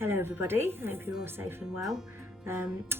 Hello everybody, I hope you're all safe and well.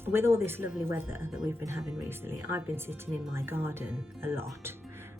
With all this lovely weather that we've been having recently, I've been sitting in my garden a lot,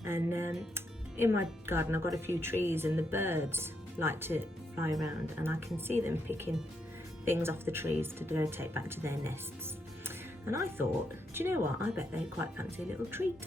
and in my garden I've got a few trees and the birds like to fly around and I can see them picking things off the trees to go take back to their nests. And I thought, do you know what, I bet they quite fancy a little treat.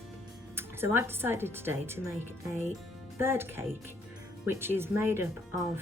So I've decided today to make a bird cake which is made up of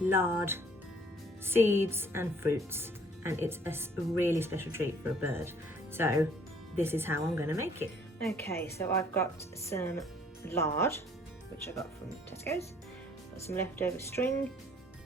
lard, seeds and fruits, and it's a really special treat for a bird. So this is how I'm going to make it. Okay, so I've got some lard, which I got from Tesco's, got some leftover string,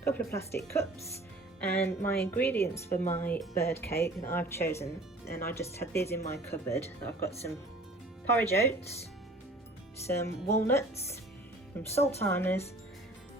a couple of plastic cups, and my ingredients for my bird cake that I've chosen, and I just had these in my cupboard. I've got some porridge oats, some walnuts, some sultanas,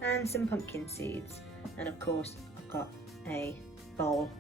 and some pumpkin seeds, and of course got a bowl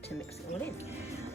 to mix it all in.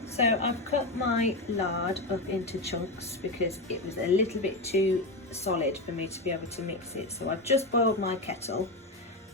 So I've cut my lard up into chunks because it was a little bit too solid for me to be able to mix it. So I've just boiled my kettle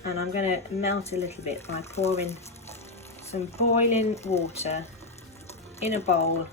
and I'm going to melt a little bit by pouring some boiling water in a bowl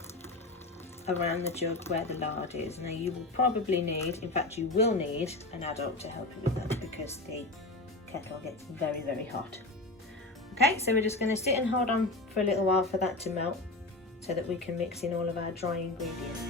around the jug where the lard is. Now you will probably need, in fact you will need, an adult to help you with that because the kettle gets very, very hot. Okay, so we're just going to sit and hold on for a little while for that to melt so that we can mix in all of our dry ingredients.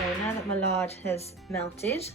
So now that my lard has melted,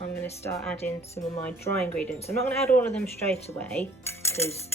I'm going to start adding some of my dry ingredients. I'm not going to add all of them straight away because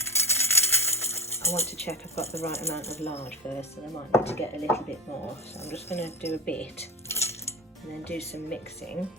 I want to check I've got the right amount of lard first, and I might need to get a little bit more. So I'm just going to do a bit and then do some mixing and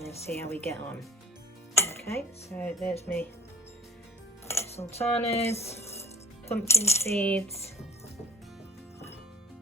then see how we get on. Okay, so there's me sultanas, pumpkin seeds,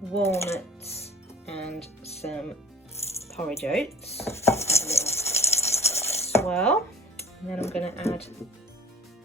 walnuts and some porridge oats. Add a little swirl, and then I'm going to add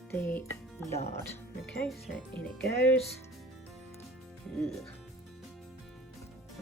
the lard. Okay, so in it goes. Ugh.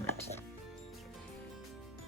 Right.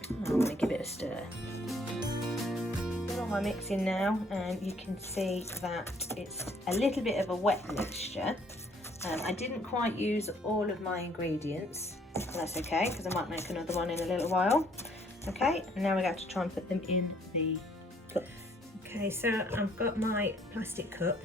I'm going to give it a stir. Got all my mixing now, and you can see that it's a little bit of a wet mixture. I didn't quite use all of my ingredients. That's okay, because I might make another one in a little while. Okay, and now we're going to try and put them in the cup. Okay, so I've got my plastic cup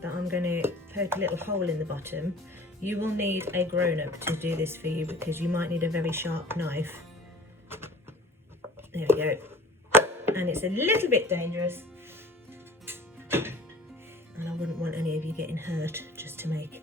that I'm going to poke a little hole in the bottom. You will need a grown-up to do this for you because you might need a very sharp knife. There we go. And it's a little bit dangerous, and I wouldn't want any of you getting hurt just to make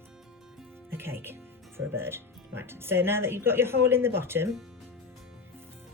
a cake for a bird. Right, so now that you've got your hole in the bottom,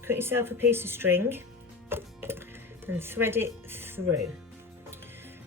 cut yourself a piece of string and thread it through.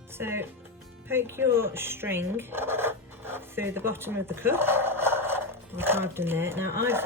So poke your string through the bottom of the cup, like I've done there. Now I've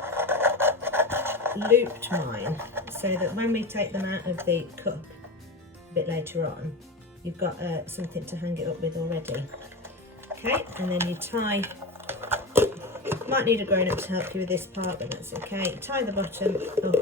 looped mine so that when we take them out of the cup a bit later on, you've got something to hang it up with already. Okay, and then you tie, might need a grown-up to help you with this part, but that's okay. Tie the bottom up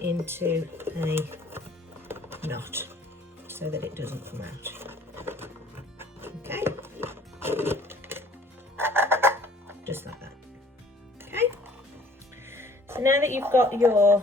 into a knot so that it doesn't come out. Okay, just like that. Okay, so now that you've got your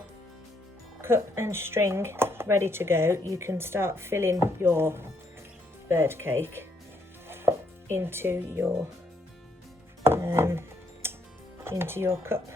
cup and string ready to go, you can start filling your bird cake into your cup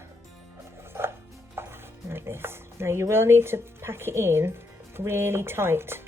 like this. Now you will need to pack it in really tight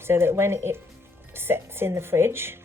so that when it sets in the fridge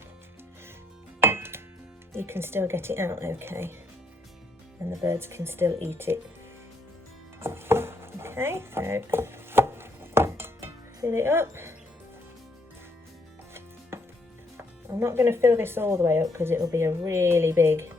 you can still get it out okay, and the birds can still eat it. Okay, so fill it up. I'm not going to fill this all the way up because it will be a really big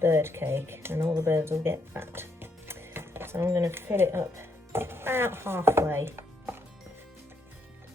bird cake and all the birds will get fat. So I'm going to fill it up about halfway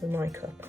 with my cup.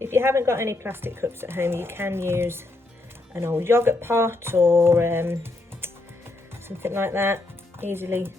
If you haven't got any plastic cups at home, you can use an old yogurt pot or something like that, easily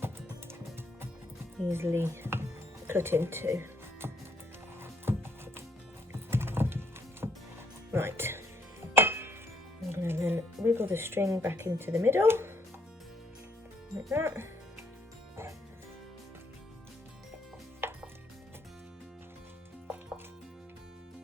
cut into. Right, I'm going to then wiggle the string back into the middle, like that.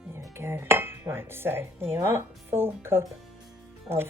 There we go. Right, so there you are, full cup of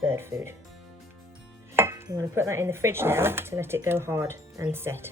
bird food. I'm going to put that in the fridge now to let it go hard and set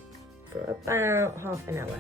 for about half an hour.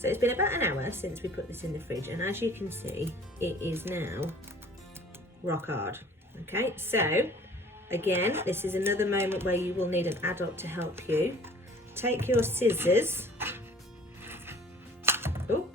So it's been about an hour since we put this in the fridge, and as you can see, it is now rock hard. Okay, so again, this is another moment where you will need an adult to help you. Take your scissors. Oh.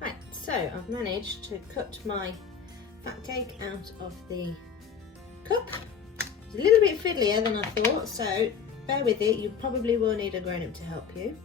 Right, so I've managed to cut my fat cake out of the cup. It's a little bit fiddlier than I thought, so bear with it. You probably will need a grown-up to help you.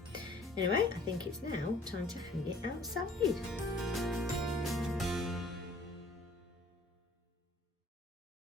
Anyway, I think it's now time to hang it outside.